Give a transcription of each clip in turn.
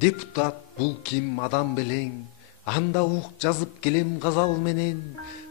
Депутат бул ким адам белең, анда ук жазып келем казал менен.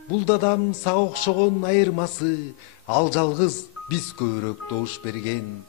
Бул да адам сага окшогон айырмасы, ал жалгыз биз көбүрөөк добуш берген.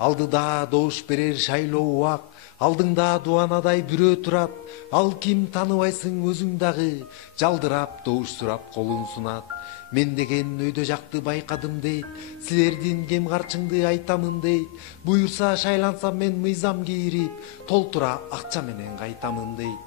Алдыда добуш берер шайлоо убак, алдыңда дубанадай бирөө турат. Ал ким тааныбайсың өзүң дагы, жалдырап добуш сурап колун сунат. Мен деген өйдө жакты байкадым дейт, силердин кем карчыңды айтамын дейт. Буюрса шайлансам мен мыйзам кийирип, толтура акча менен кайтамын дейт.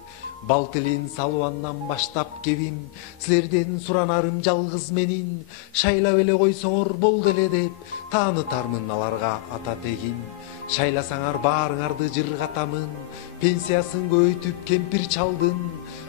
Бал тилин салуандан баштап кебим, силерден суранарым жалгыз менин. Шайлап эле койсоңор болду эле деп, таанытармын аларга ата тегин. Шайласаңар баарыңарды жыргатамын, пенсиясын көбөйтүп кемпир чалдын.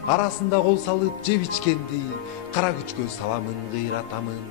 Арасында кол салып жеп ичкенди, кара күчкө саламын, кыйратамын.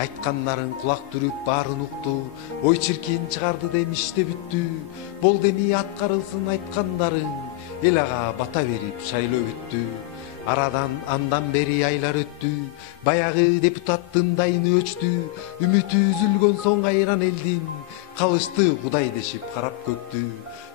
Айткандарың кулак түрүп баарын укту, ой чиркин чыгарды демиште бүттү. Бол деми аткарылсын айткандарың, эл ага бата берип шайлоо бүттү. Арадан андан бери айлар өттү, баягы депутаттын дайыны өчтү. Үмүтү үзүлгөн соң кайран элдин, калышты Кудай дешип карап көктү.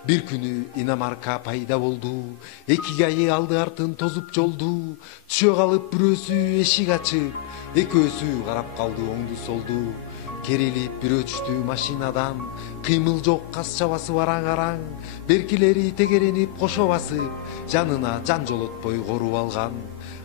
Бир күнү иномарка пайда болду, эки айы алды артын тозуп жолду. Түшө калып бирөөсү эшик ачып, экөөсү карап калды оңду солду. Керилип бирөө түштү машинадан, кыймыл жок кас чабасы бараң араң. Беркилери тегеренип кошо басып, жанына жан жолотпой коруп алган.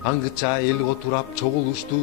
Аңгыча эл отурап чогулушту,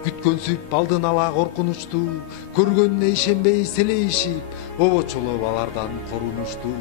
күткөнсүп алдын ала коркунучту. Көргөнүнө ишенбей селейишип, обочолоп алардан корунушту.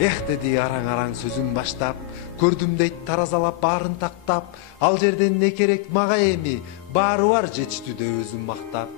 Эх деди араң сөзүн баштап, көрдүм дейт таразалап баарын тактап. Ал жерден не керек мага эми, баары бар жетиштүү деп өзүн мактап.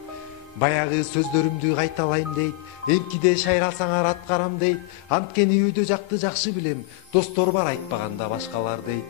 Баягы сөздөрүмдү кайталайм дейт, эмкиде шайралсаңар аткарам дейт. Анткени үйдө жакты жакшы билем, достор бар айтпаганда башкалар дейт.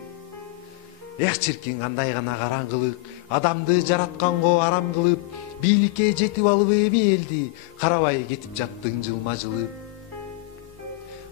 Эх чиркин кандай гана караңгылык, адамды жаратканго арам кылып, бийликке жетип алып эми элди карабай кетип жаттың жылма жылып.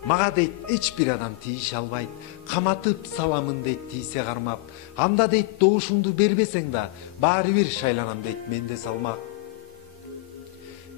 Мага дейт эч бир адам тийише албайт, каматып саламын дейт тийсе кармап. Анда дейт добушуңду бербесең да баары бир шайланам дейт менде салмак.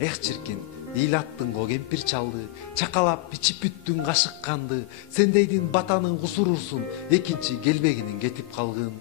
Эх чиркин, ил аттыңго кемпир чалды, чакалап ичип бүттүң кашык канды. Сен дейдин батаның кусурурсун, экинчи келбегинин кетип калгын.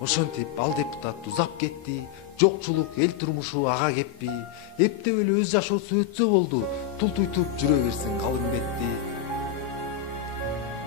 Ошентип ал депутат узап кетти, жокчулук эл турмушу ага кеппи. Эптеп эле өз жашоосу өтсө болду, тултуйтуп жүрө берсин калың бетти.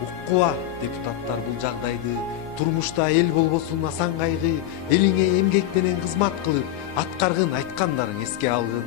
Уккула депутаттар бул жагдайды, турмушта эл болбосун асан кайгы. Элиңе эмгек менен кызмат кылып, аткаргын айткандарың эске алгын.